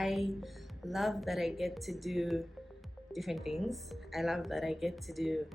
I love that I get to do different things. I love that I get to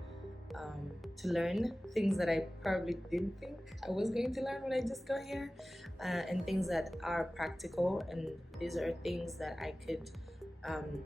learn things that I probably didn't think I was going to learn when I just got here, and things that are practical. And these are things that um,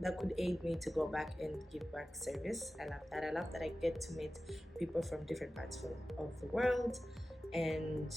that could aid me to go back and give back service. I love that. I love that I get to meet people from different parts of the world, and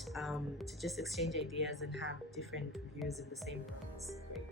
to just exchange ideas and have different views in the same room. It's great.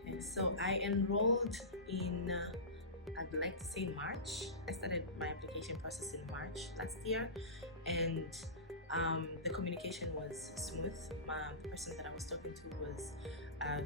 Okay, so I enrolled in, I'd like to say March. I started my application process in March last year, and the communication was smooth. The person that I was talking to was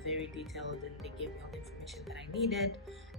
very detailed, and they gave me all the information that I needed.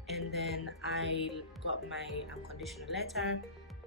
And then I got my conditional letter,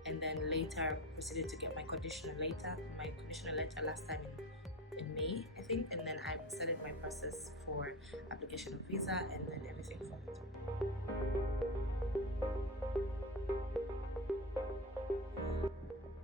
and then later proceeded to get my conditional letter. Last time in May, I think, and then I started my process for application of visa, and then everything followed through.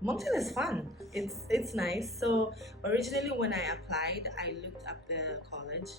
Moncton is fun. It's nice. So originally when I applied, I looked up the college.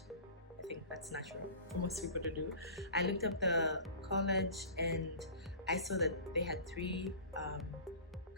I think that's natural for most people to do. I looked up the college and I saw that they had three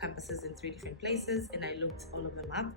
campuses in three different places, and I looked all of them up,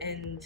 and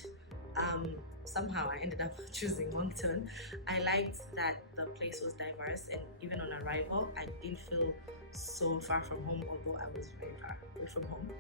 somehow I ended up choosing Moncton. I liked that the place was diverse, and even on arrival, I didn't feel so far from home, although I was very far away from home.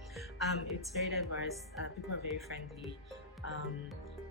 It's very diverse, people are very friendly.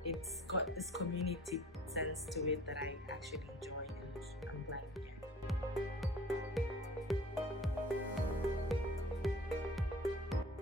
It's got this community sense to it that I actually enjoy, and I'm glad I'm here.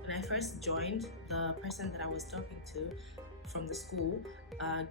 When I first joined, the person that I was talking to from the school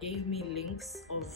gave me links of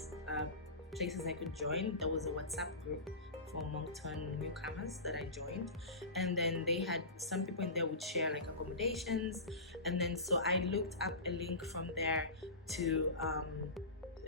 places I could join. There was a WhatsApp group for Moncton newcomers that I joined, and then they had some people in there would share like accommodations, and then so I looked up a link from there to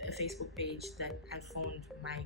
a Facebook page that had phoned my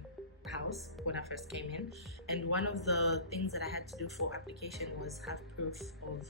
house when I first came in, and one of the things that I had to do for application was have proof of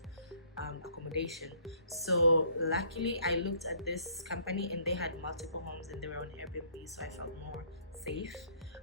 accommodation. So luckily I looked at this company and they had multiple homes and they were on Airbnb, so I felt more safe,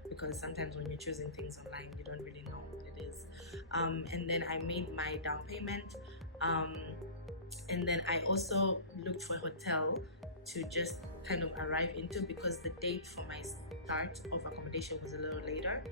because sometimes when you're choosing things online you don't really know what it is. And then I made my down payment, and then I also looked for a hotel to just kind of arrive into, because the date for my start of accommodation was a little later.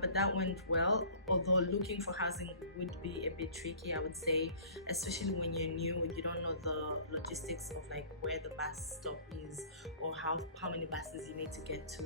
But that went well, although looking for housing would be a bit tricky, I would say, especially when you're new. You don't know the logistics of like where the bus stop is, or how many buses you need to get to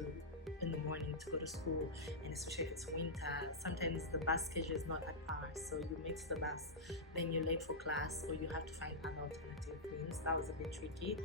in the morning to go to school, and especially if it's winter, sometimes the bus schedule is not at par, so you miss the bus, then you're late for class, or you have to find other alternative means. That was a bit tricky,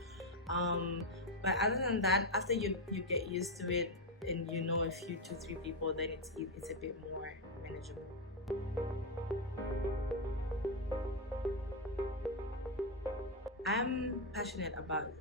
but other than that, after you get used to it and you know a few 2-3 people, then it's a bit more manageable. I'm passionate about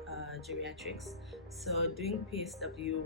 geriatrics, so doing PSW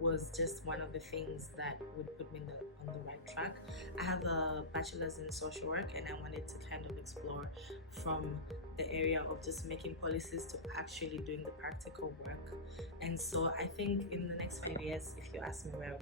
was just one of the things that would put me on the right track. I have a bachelor's in social work, and I wanted to kind of explore from the area of just making policies to actually doing the practical work. And so I think in the next 5 years, if you ask me where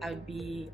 I would be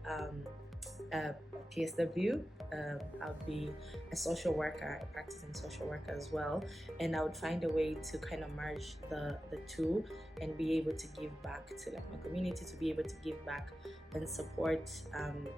a PSW, I would be a social worker, a practicing social worker as well, and I would find a way to kind of merge the two and be able to give back to like my community, to be able to give back and support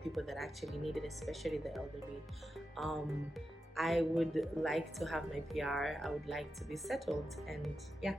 people that actually need it, especially the elderly. I would like to have my PR, I would like to be settled, and yeah.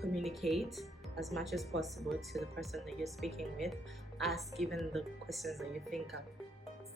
Communicate as much as possible to the person that you're speaking with. Ask even the questions that you think are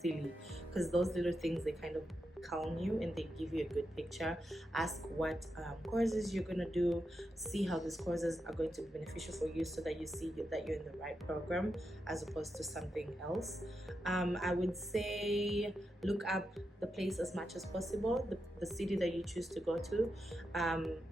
silly, because those little things, they kind of calm you and they give you a good picture. Ask what courses you're going to do, see how these courses are going to be beneficial for you, so that you see that you're in the right program as opposed to something else. I would say look up the place as much as possible, the city that you choose to go to.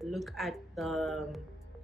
Look at the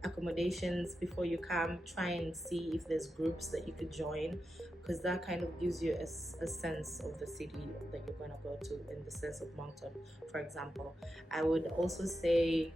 accommodations before you come. Try and see if there's groups that you could join, because that kind of gives you a sense of the city that you're going to go to, in the sense of Moncton, for example. I would also say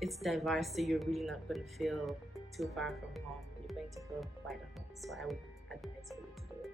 it's diverse, so you're really not going to feel too far from home. You're going to feel quite at home. So I would advise for you to do it.